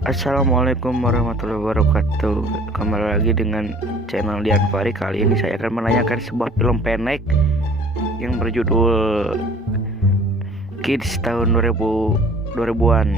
Assalamualaikum warahmatullahi wabarakatuh. Kembali lagi dengan channel Dian Fari. Kali ini saya akan menanyakan sebuah film pendek yang berjudul Kids tahun 2000-an.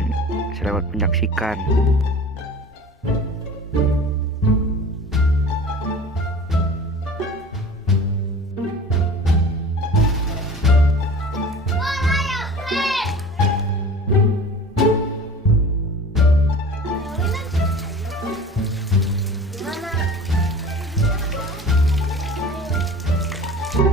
Selamat menyaksikan.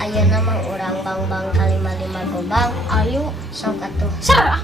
Ayo nama orang bang kali 5 gobang. Ayo sok atuh sarah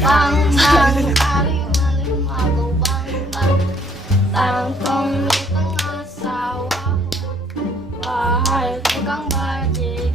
bang kali 5 gobang tangkong di tengah sawah. Wahai tukang bajik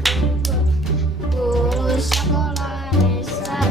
guru sekolah desa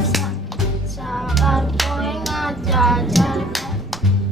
sakar kowe ngajajar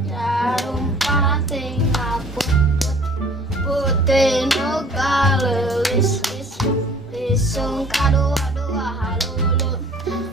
jarum pating ngaput putih nu galelis lisung kadua halulu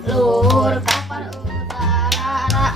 luhur kapal utara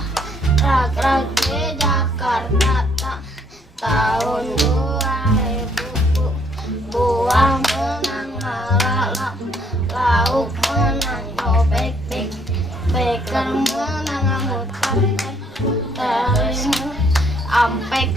rak di Jakarta tahun 2000 buah menang halala lauk menang obek beker menang mutar teris ampek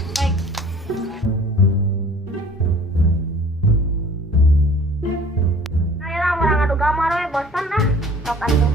gambar we bosan ah. Sok atuh.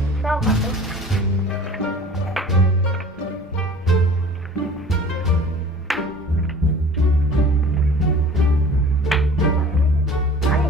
Ani.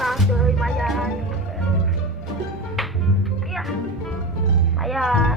Paseuy mayan. Iya. Mayan.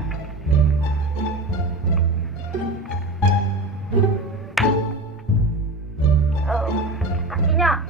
Oh, kakinya.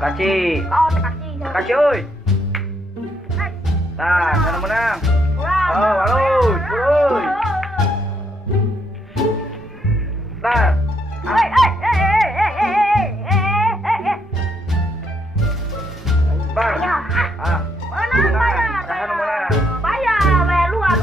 Terkasih. Oh, terkasih. Terkasih, oi. Nah, sana menang. Oh, halus, oi. Nah. Bang. Ah. Menang bayar. Tahan menang. Bayar, dua.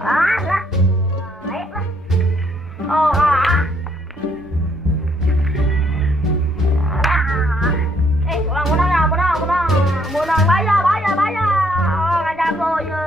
Ah, lah. Baik lah. Oh, menang bayar. Oh, ngajago ye.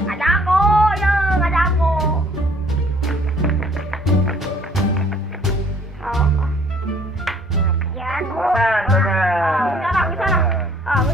Ngajago. Oh. Ngajago.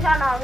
Sana.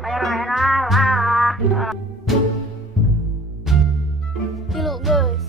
Bayar. Kilo guys.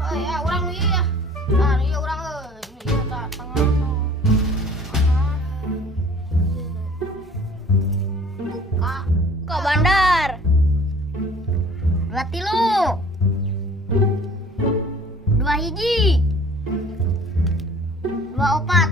Oh ya, urang ieu ya. Nah, ieu urang euy. Ieu tah tengah. Buka. Ke bandar. 2 tilu. 2 hiji. 2 opat.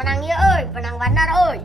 Menang ieu euy, menang bandar euy.